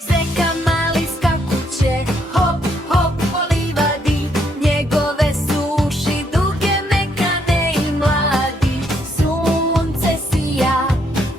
Zeka mali skakuće, hop, hop po livadi. Njegove su uši duge, mekane i mladi. Sunce sija,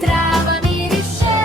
trava miriše.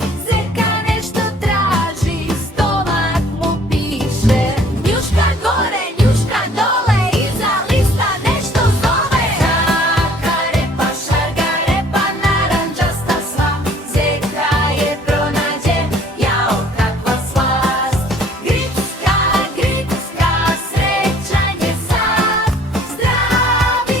Zeka nešto traži, stomak mu piše. Njuška gore, njuška dole, iza lista nešto zove. Šaka repa, šarga repa, narančasta sva. Zeka je pronađe, jao kakva slast. Gricka, gricka, srećan je sad. Zdravi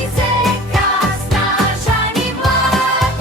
zeka, snažan i mlad.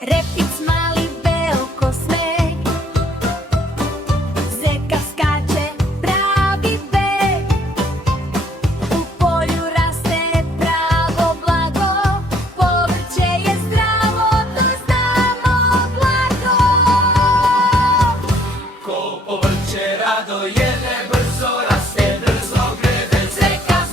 Repic mali